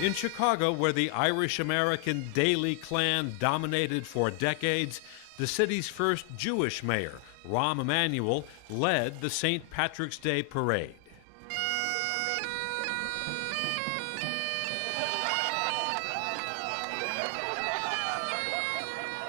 In Chicago, where the Irish-American Daley clan dominated for decades, the city's first Jewish mayor, Rahm Emanuel, led the St. Patrick's Day parade.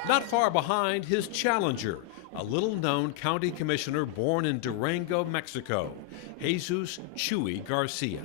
Not far behind, his challenger, a little-known county commissioner born in Durango, Mexico, Jesus Chuy Garcia.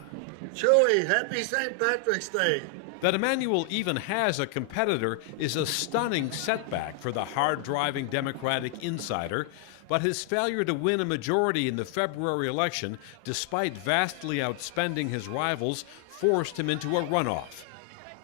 Chuy, happy St. Patrick's Day. That Emanuel even has a competitor is a stunning setback for the hard-driving Democratic insider, but his failure to win a majority in the February election, despite vastly outspending his rivals, forced him into a runoff.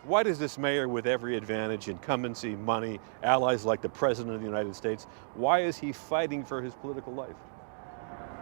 Why does this mayor, with every advantage, incumbency, money, allies like the President of the United States, why is he fighting for his political life?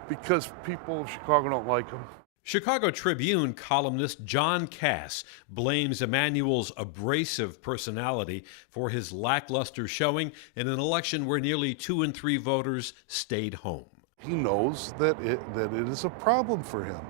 Because people of Chicago don't like him. Chicago Tribune columnist John Cass blames Emanuel's abrasive personality for his lackluster showing in an election where nearly 2 in 3 voters stayed home. He knows that it is a problem for him.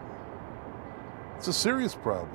It's a serious problem.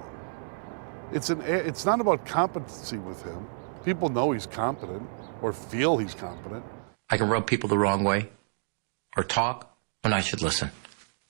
It's not about competency with him. People know he's competent or feel he's competent. I can rub people the wrong way or talk when I should listen.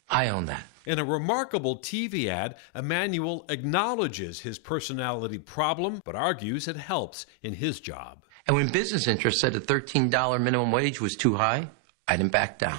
I own that. In a remarkable TV ad, Emanuel acknowledges his personality problem, but argues it helps in his job. And when business interests said a $13 minimum wage was too high, I didn't back down.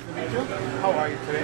How are you today?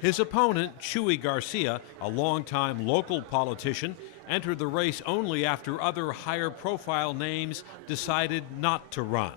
His opponent, Chuy Garcia, a longtime local politician, entered the race only after other higher-profile names decided not to run,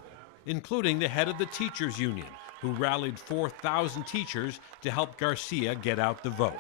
including the head of the teachers union, who rallied 4,000 teachers to help Garcia get out the vote.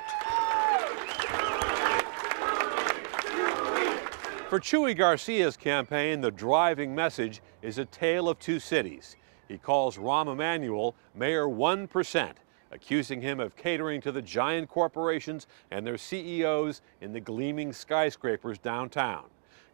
For Chuy Garcia's campaign, the driving message is a tale of two cities. He calls Rahm Emanuel Mayor 1%, accusing him of catering to the giant corporations and their CEOs in the gleaming skyscrapers downtown.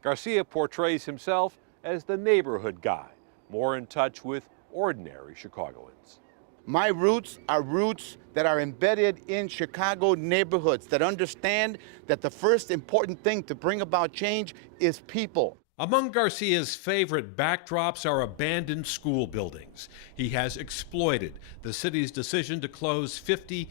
Garcia portrays himself as the neighborhood guy, more in touch with ordinary Chicagoans. My roots are roots that are embedded in Chicago neighborhoods that understand that the first important thing to bring about change is people. Among Garcia's favorite backdrops are abandoned school buildings. He has exploited the city's decision to close 50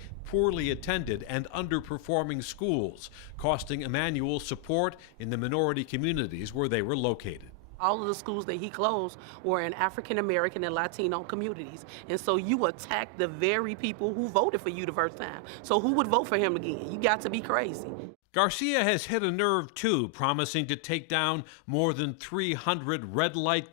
poorly attended and underperforming schools, costing Emanuel support in the minority communities where they were located. All of the schools that he closed were in African American and Latino communities. And so you attack the very people who voted for you the first time. So who would vote for him again? You got to be crazy. Garcia has hit a nerve, too, promising to take down more than 300 red light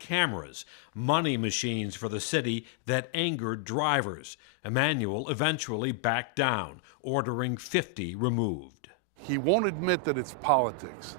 cameras, money machines for the city that angered drivers. Emanuel eventually backed down, ordering 50 removed. He won't admit that it's politics.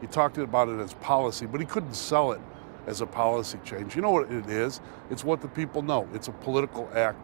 He talked about it as policy, but he couldn't sell it as a policy change. You know what it is? It's what the people know. It's a political act,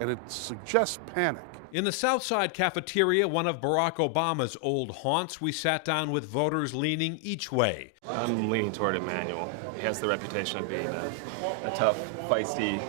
and it suggests panic. In the Southside cafeteria, one of Barack Obama's old haunts, we sat down with voters leaning each way. I'm leaning toward Emanuel. He has the reputation of being a tough, feisty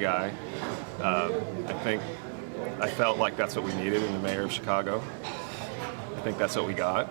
guy. I felt like that's what we needed in the mayor of Chicago. I think that's what we got.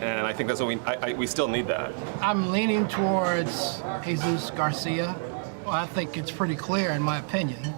And I think that's what we still need that. I'm leaning towards Jesus Garcia. Well, I think it's pretty clear in my opinion.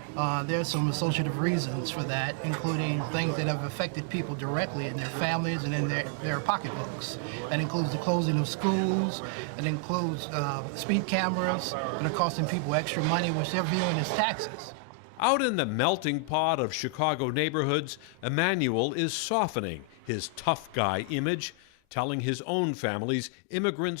There's some associative reasons for that, including things that have affected people directly in their families and in their pocketbooks. That includes the closing of schools, it includes speed cameras that are costing people extra money, which they're viewing as taxes. Out in the melting pot of Chicago neighborhoods, Emanuel is softening his tough guy image, telling his own family's immigrant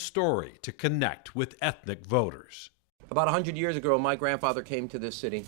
story to connect with ethnic voters. About 100 years ago, my grandfather came to this city.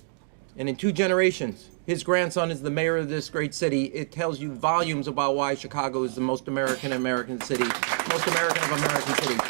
And in 2 generations, his grandson is the mayor of this great city. It tells you volumes about why Chicago is the most American city, most American of American cities.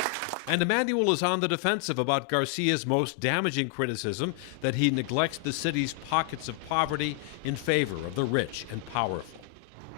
And Emanuel is on the defensive about Garcia's most damaging criticism, that he neglects the city's pockets of poverty in favor of the rich and powerful.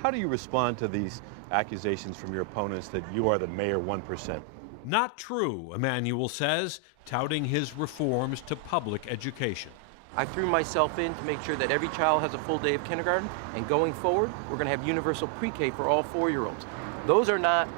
How do you respond to these accusations from your opponents that you are the mayor 1%? Not true, Emanuel says, touting his reforms to public education. I threw myself in to make sure that every child has a full day of kindergarten, and going forward, we're going to have universal pre-K for all 4-year-olds. Those are not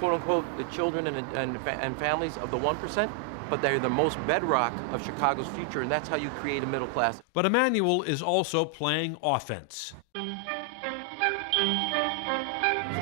quote-unquote, the children and families of the 1%, but they're the most bedrock of Chicago's future, and that's how you create a middle class. But Emanuel is also playing offense.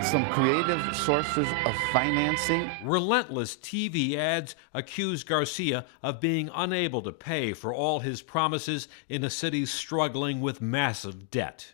Some creative sources of financing. Relentless TV ads accuse Garcia of being unable to pay for all his promises in a city struggling with massive debt.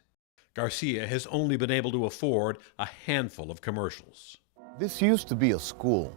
Garcia has only been able to afford a handful of commercials. This used to be a school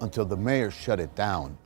until the mayor shut it down.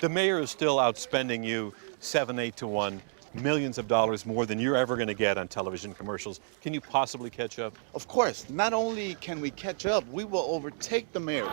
The mayor is still outspending you 7-8 to 1, millions of dollars more than you're ever going to get on television commercials. Can you possibly catch up? Of course, not only can we catch up, we will overtake the mayor.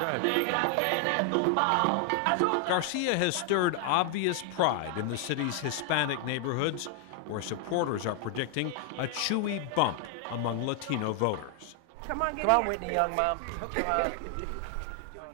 Garcia has stirred obvious pride in the city's Hispanic neighborhoods, where supporters are predicting a chewy bump among Latino voters. Come on, Whitney, young mom. Come on.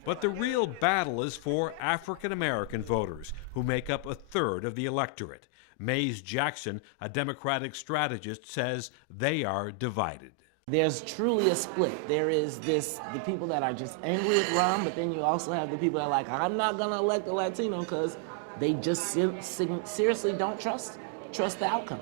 But the real battle is for African American voters, who make up a third of the electorate. Mays Jackson, a Democratic strategist, says they are divided. There's truly a split. There is the people that are just angry at Ron, but then you also have the people that are like, I'm not gonna elect a Latino because they just seriously don't trust the outcome.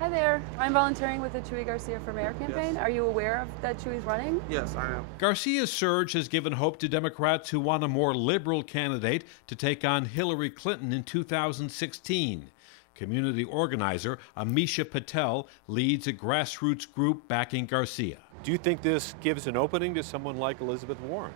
Hi there. I'm volunteering with the Chgo Garcia for Mayor campaign. Yes. Are you aware of that Chui's running? Yes, I am. Garcia's surge has given hope to Democrats who want a more liberal candidate to take on Hillary Clinton in 2016. Community organizer Amisha Patel leads a grassroots group backing Garcia. Do you think this gives an opening to someone like Elizabeth Warren?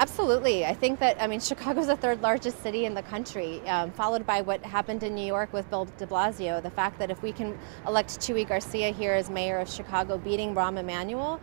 Absolutely. I think that, Chicago's the third largest city in the country, followed by what happened in New York with Bill de Blasio. The fact that if we can elect Chgo Garcia here as mayor of Chicago, beating Rahm Emanuel,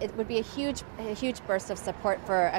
it would be a huge burst of support for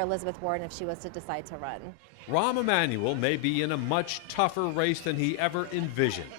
Elizabeth Warren if she was to decide to run. Rahm Emanuel may be in a much tougher race than he ever envisioned,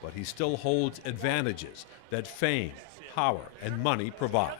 but he still holds advantages that fame, power, and money provide.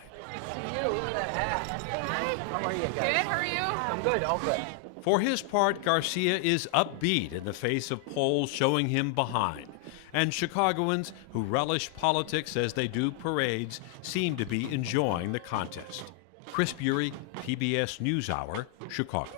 How are you guys? Good, how are you? I'm good, all good. For his part, Garcia is upbeat in the face of polls showing him behind. And Chicagoans who relish politics as they do parades seem to be enjoying the contest. Chris Bury, PBS NewsHour, Chicago.